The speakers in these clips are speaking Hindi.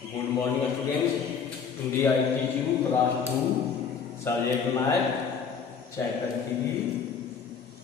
Good morning, students. Today I teach you class 2 subject math chapter 3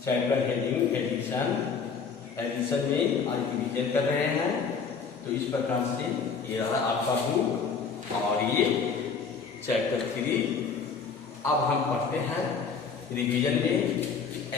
chapter heading addition. Addition में आज डिवीजन कर रहे हैं। तो इस प्रकार से ये रहा आपका बुक और ये चैप्टर 3। अब हम पढ़ते हैं रिवीजन में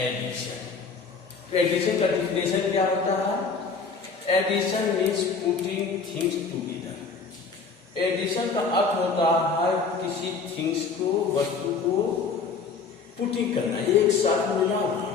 एडिशन। एडिशन का डेफिनेशन क्या होता है? Addition means putting things together. Addition का अर्थ होता है किसी थिंग्स को, वस्तु को पुटिंग करना, एक साथ मिलाना।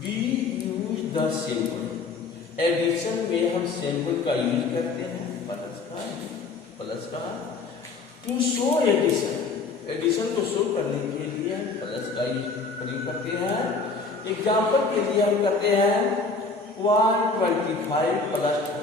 We use the symbol. Addition में हम सिंबल का यूज करते हैं, प्लस का टू शो एडिशन। एडिशन को शो करने के लिए प्लस का यूज प्रयोग करते हैं। एग्जाम्पल के लिए हम करते हैं 125 प्लस 30।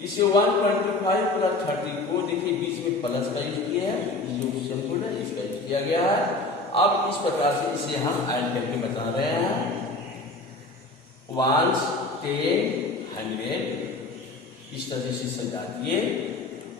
इसे 125 प्लस 30 को देखिए बीच में प्लस का यूज किया है, जो सिंबल है इसका यूज किया गया है। अब इस प्रकार से इसे हम ऐड करके बता रहे हैं। 1 10 100 इस तरह से सजा दिए।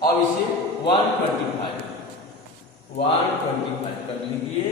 अब इसे 125 कर लीजिए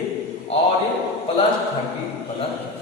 और ये प्लस 30 प्लस 30।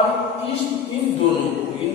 अब इन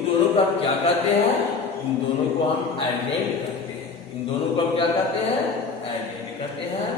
दोनों का क्या कहते हैं? इन दोनों को हम एडेड करते हैं। इन दोनों को हम क्या कहते हैं? एडेड करते हैं।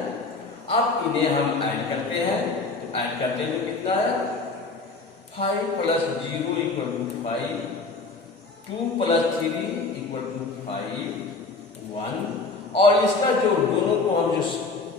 अब इन्हें हम ऐड करते हैं। तो ऐड करते हैं तो कितना है? 5 plus 0 equal to 5, 2 plus 3 equal to 5, 1। और इसका जो दोनों को हम जो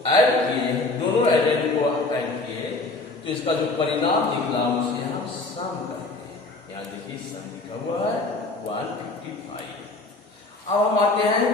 ऐड किए, दोनों एडेड को ऐड किए, तो इसका जो परिणाम निकला उसे हम सम करते हैं। यहाँ देखिए सम लिखा हुआ है 155। अब हम आते हैं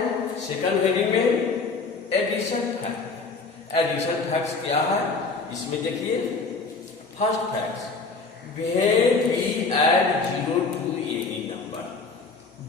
सेकंड हेडिंग में एडिशन फैक्ट। एडिशन फैक्ट्स क्या है? इसमें देखिए first fact, when we add 0 to any number।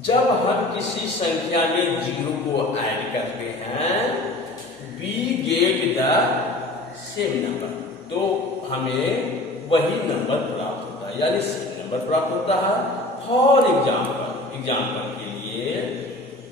जब हम किसी संख्या में 0 को ऐड करते हैं, we get the same number। तो हमें वही नंबर प्राप्त होता है, यानी सेम नंबर प्राप्त होता है। फॉर एग्जाम्पल के लिए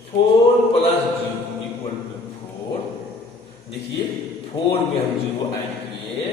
4 प्लस 0 इक्वल टू 4। देखिए 4 में हम 0 ऐड किए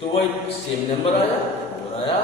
तो वही सेम नंबर आया, 4 आया।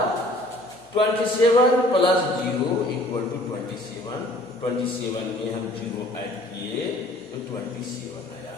27 प्लस 0 इक्वल टू 27। 27 में हम 0 ऐड किए तो 27 आया।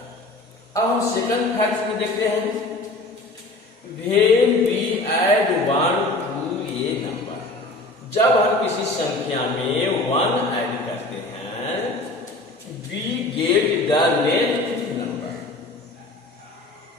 अब हम सेकंड फैक्ट में देखते हैं, when we add 1 to a number। जब हम किसी संख्या में 1 ऐड करते हैं, we get the next number।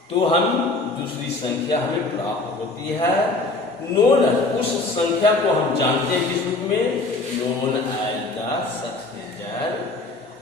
तो हम दूसरी संख्या हमें प्राप्त होती है। नोन, उस संख्या को हम जानते हैं किस रूप में? Known as the successor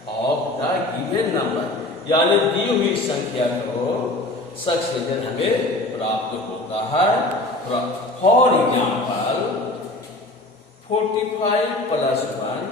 of the given number. यानी दी हुई संख्या को सक्सेसर हमें प्राप्त होता है। For example 45 plus 1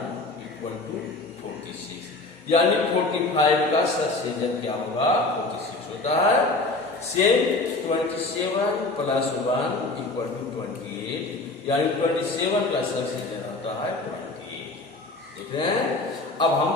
equal to 46। यानी 45 का सक्सेसर क्या होगा? 46 होता है। Same 27 plus 1 equal to 28। यानी 27 का सक्सेसर होता है 28। देख रहे हैं? अब हम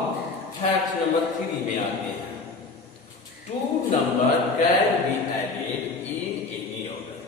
फैक्ट नंबर 3 में आते हैं। 2 number can be added in any order.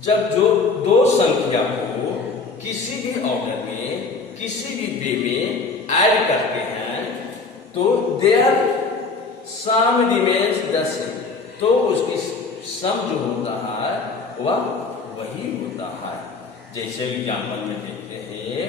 जब जो दो संख्या को किसी भी ऑर्डर में, किसी भी वे में ऐड करते हैं, तो their sum remains the same. तो उसकी सम जो होता है वह वही होता है। जैसे एग्जाम्पल में देखते हैं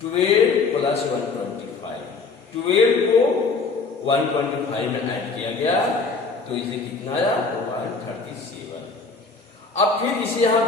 12 प्लस 125। 12 को 125 में ऐड किया गया तो इसे कितना आया? 137। अब फिर इसे हम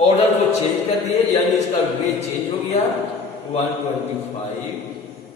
ऑर्डर को चेंज कर दिए, यानी इसका वे चेंज हो गया। 125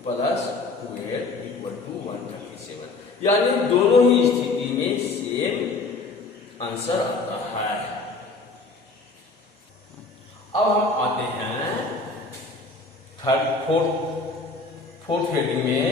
प्लस 12 इक्वल टू 137। यानी दोनों ही स्थिति में सेम आंसर आता है। अब हम आते हैं फोर्थ हेडिंग में।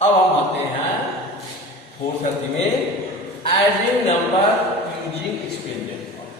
अब हम आते हैं फोर्थ हेडिंग में adding number using expansion form.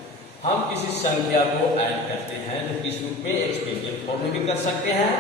हम किसी संख्या को ऐड करते हैं तो किस रूप में? एक्सपेंशन फॉर्म में भी कर सकते हैं।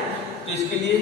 तो इसके लिए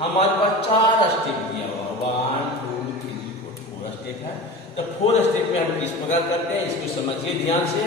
हमारे पास 4 स्टेप दिया हुआ 1 2 3 4 4 स्टेप है। तो 4 स्टेप में हम किस प्रकार करते हैं इसको समझिए ध्यान से।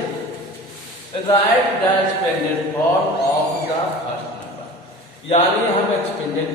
Right the expanded form of the first number, यानी हम एक्सपेंडेड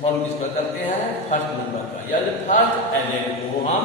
फॉर्म किसका करते हैं फर्स्ट नंबर का, यानी फर्स्ट एलिमेंट को हम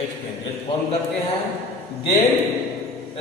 एक्सपेंडेड फॉर्म करते हैं। Then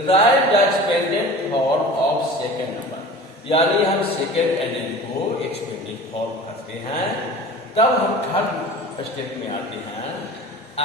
write the expanded form of second number, यानी हम सेकेंड एलिमेंट को एक्सपेंडेड फॉर्म करते हैं। तब हम थर्ड स्टेप में आते हैं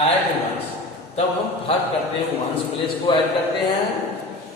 ऐड वंस, तब हम थर्ड करते हैं वंस प्लेस को ऐड करते हैं,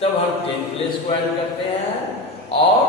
तब हम 10 प्लेस को ऐड करते हैं और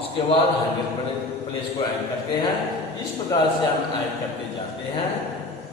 उसके बाद 100 प्लेस को ऐड करते हैं। इस प्रकार से हम ऐड करते जाते हैं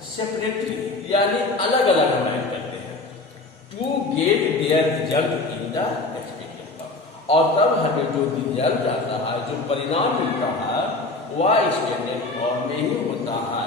सेपरेटली, यानी अलग अलग हम ऐड करते हैं to get their result in the expanded form, और तब हमें जो रिजल्ट आता है जो परिणाम मिलता है वह एक्सपेंडेड फॉर्म में ही होता है।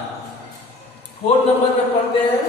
4 नंबर में पढ़ते हैं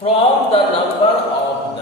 from the number of the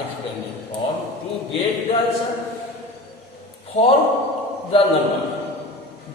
expanded form to get the answer. For the number,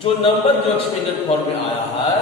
जो नंबर जो एक्सपेंडेड फॉर्म में आया है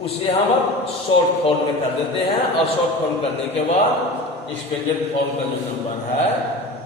उसे हम शॉर्ट फॉर्म में कर देते हैं, और शॉर्ट फॉर्म करने के बाद एक्सपेंडेड फॉर्म का जो नंबर है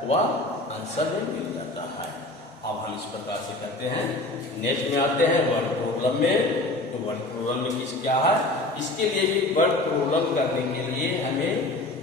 वह आंसर में मिल जाता है। अब हम इस प्रकार से करते हैं। नेक्स्ट में आते हैं वर्ड प्रॉब्लम में। तो वर्ड प्रॉब्लम में किस क्या है, इसके लिए भी वर्ड प्रॉब्लम करने के लिए हमें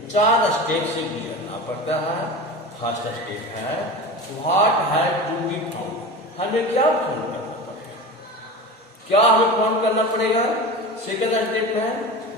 4 स्टेप से गुजरना पड़ता है। फर्स्ट स्टेप है what have to be found, हमें क्या फाउंड करना पड़ेगा, क्या हमें फाउंड करना पड़ेगा। सेकेंड स्टेप है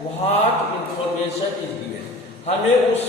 व्हाट इंफॉर्मेशन इज गिवन, हमें उस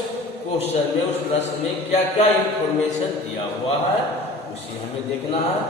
क्वेश्चन में उस प्रश्न में क्या क्या इंफॉर्मेशन दिया हुआ है उसे हमें देखना है।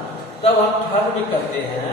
तब हम थर्ड में करते हैं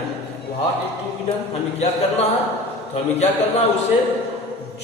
what is to be done, हमें क्या करना है, तो हमें क्या करना है उसे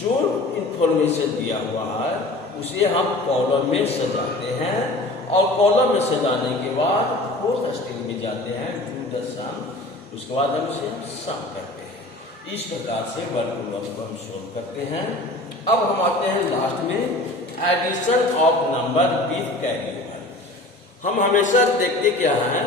जो इंफॉर्मेशन दिया हुआ है उसे हम कॉलम में सजाते हैं, और कॉलम में सजाने के बाद फोर्थ स्टेप में जाते हैं टू द सम, उसके बाद हम उसे सम करते हैं। इस प्रकार से वर्ड प्रॉब्लम को हम सोल्व करते हैं। अब हम आते हैं लास्ट में addition of number with carry over. हम हमेशा देखते क्या है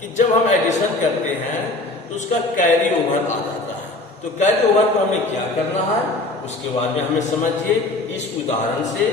कि जब हम एडिशन करते हैं तो उसका कैरी ओवर आ जाता है। तो कैरी ओवर को हमें क्या करना है उसके बारे में हमें समझिए। इस उदाहरण से,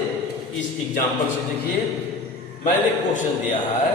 इस एग्जाम्पल से देखिए, मैंने क्वेश्चन दिया है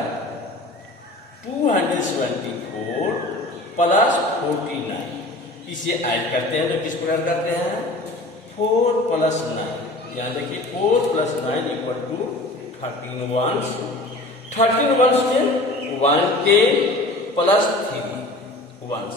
274 प्लस 49, इसे ऐड करते हैं तो किस प्रकार करते हैं 4 प्लस 9, यहाँ देखिए 4 plus 9 equal to 13 ones. 13 ones में 110 प्लस 3 वंस,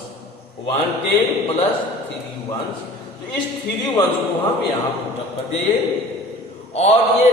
110 प्लस 3 वंस। तो इस 3 वंस को हम यहाँ पुटअप कर देंगे, और ये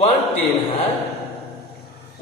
110 है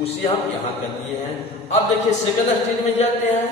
उसे हम यहाँ कर दिए हैं। अब देखिए सेकंड स्टेज में जाते हैं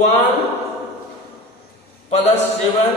1 प्लस 7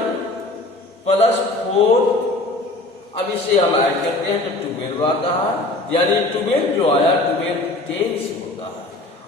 प्लस 4, अब इसे हम ऐड करते हैं तो 12 आता है, यानी 12 जो आया 12 टेंस होता है।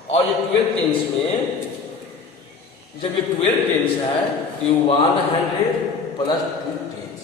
और ये 12 टेंस में जब ये 12 टेंस है तो 100 प्लस 2 टेंस,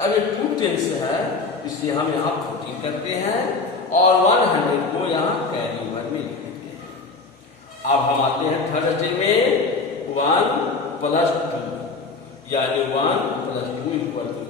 अब ये 2 टेंस है इसे हम यहाँ 14 करते हैं और 100 को यहाँ कैरी ओवर में लिख देते हैं। अब हम आते हैं थर्ड स्टेज में 1 प्लस 2, यानी 1 प्लस 2 इक्वल टू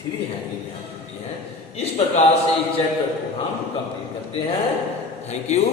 300 यहाँ होती है। इस प्रकार से इस चैप्टर को हम कंप्लीट करते हैं। Thank you.